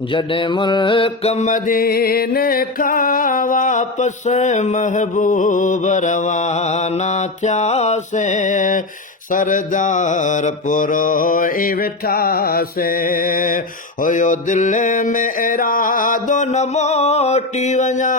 जॾहिं मुल्क मदीने खां वापस महबूब रवाना थियासीं सरदार पुरो ई वेठासीं हुयो दिल में इरादो न मोटी वञा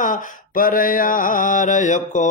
पर यार यको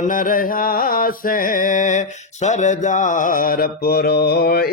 न रहियासीं सरदार पुरो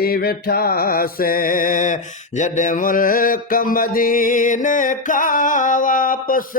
ई वेठासीं जॾहिं मुल्क मदीने खां वापस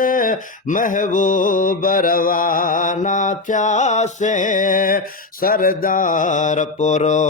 महबूब रवाना थियासीं सरदार पुरो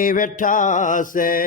ई वेठासीं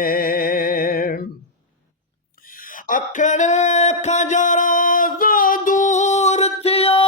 अखड़ खां जो रोज़ो दूर थियो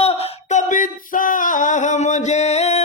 तबियत सां मुंहिंजे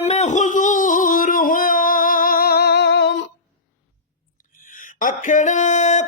में हुज़ूर हुयो अखड़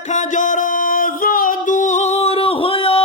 खां जो रोज़ो दूर हुयो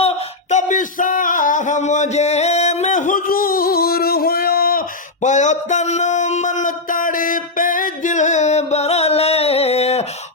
तबियत सां मुंहिंजे में हुज़ूर हुयो पयो तन मन तड़े पे दिल बरले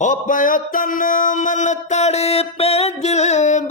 ओ पयो तन मन तड़े पे दिल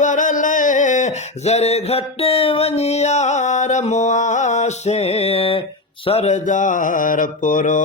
बरले ज़रे घटे वञी यार मुआसे सरदार पुरो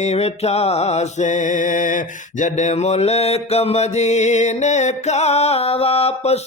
ई वेठासीं जॾहिं मुल्क मदीने खां वापस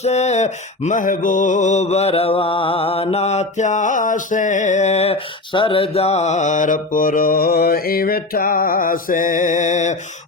महबूब रवाना थियासीं सरदार पुरो ई वेठासीं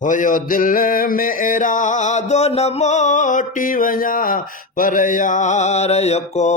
हुयो दिल में इरादो न मोटी वञा पर यार यको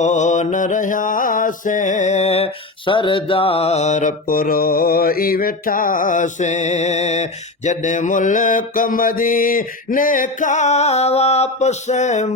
न रहियासीं सरदार पुरो ई वेठासीं जॾहिं मुल्क मदीने खां वापस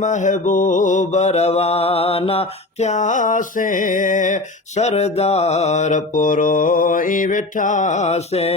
महबूब रवाना थियासीं सरदार पुरो ई वेठासीं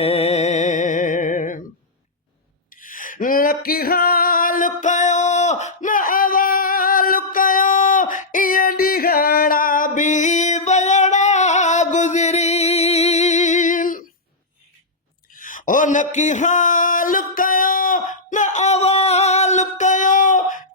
लकी हाल कयो न अवाल कयो इहे ॾींहड़ा बि बलड़ा गुज़री ओ नकी हाल कयो न अवाल कयो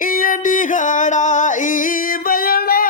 इहे ॾींहड़ा ई बलड़ा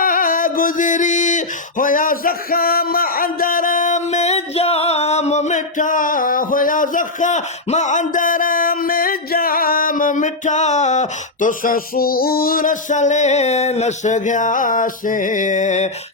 गुज़री हुया ज़ख़म अंदर में जाम मिठा हुया ज़ख़म अंदर में जाम मिठा तो सूर सले न सघियासीं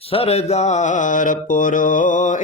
सरदार पुरो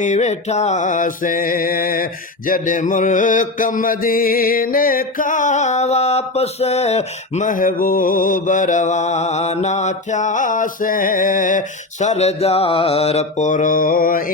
ई वेठासीं जॾहिं मुल्क मदीने खां वापस महबूब रवाना थियासीं सरदार पुरो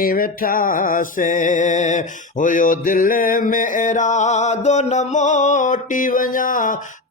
ई वेठासीं हुयो दिल में इरादो न मोटी वञा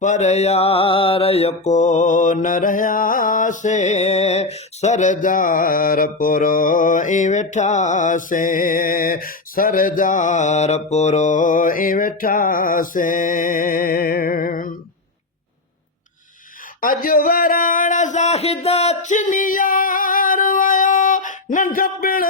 पर यार यको न रहियासीं सरदार पुरो ई वेठासीं सरदार पुरो ई वेठासीं अॼु वराण ज़ाहिदा चिनियार वयो नंढपिण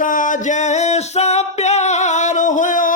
सां जंहिंसां प्यार हुयो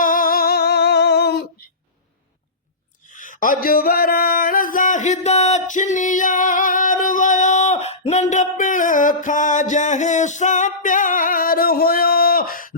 अॼु वराण ज़ाहिदा चिनियार वयो नंढपिण खां जंहिंसां प्यार हुयो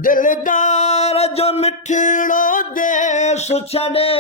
दिलदार जो मिठड़ो देश छॾे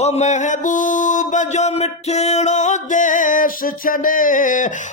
ओ महबूब जो मिठड़ो देश छॾे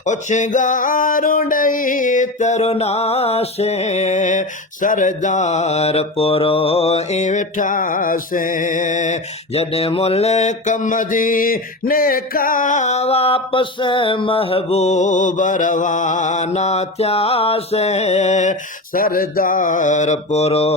ओ छिंगारू ॾेई तरुनासीं सरदार पुरो ई वेठासीं जॾहिं मुल्क मदीने खां वापस महबूब रवाना थियासीं सरदार पुरो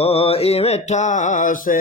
ई वेठासीं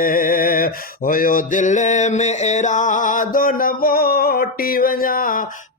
हुयो दिल में इरादो न मोटी वञा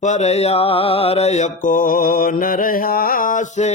पर यार यको न रहियासीं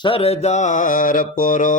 सरदार पुरो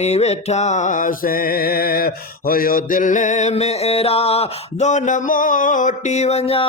ई वेठासीं हुयो दिल में इरादो न मोटी वञा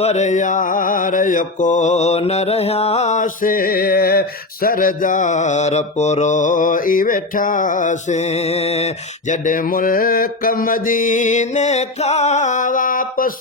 पर यार यको न रहियासीं सरदार पुरो ई वेठासीं जॾहिं मुल्क मदीने खां वापस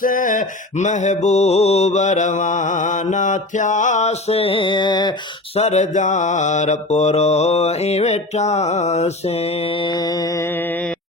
महबूब रवाना थियासीं सरदार पुरो ई वेठासीं।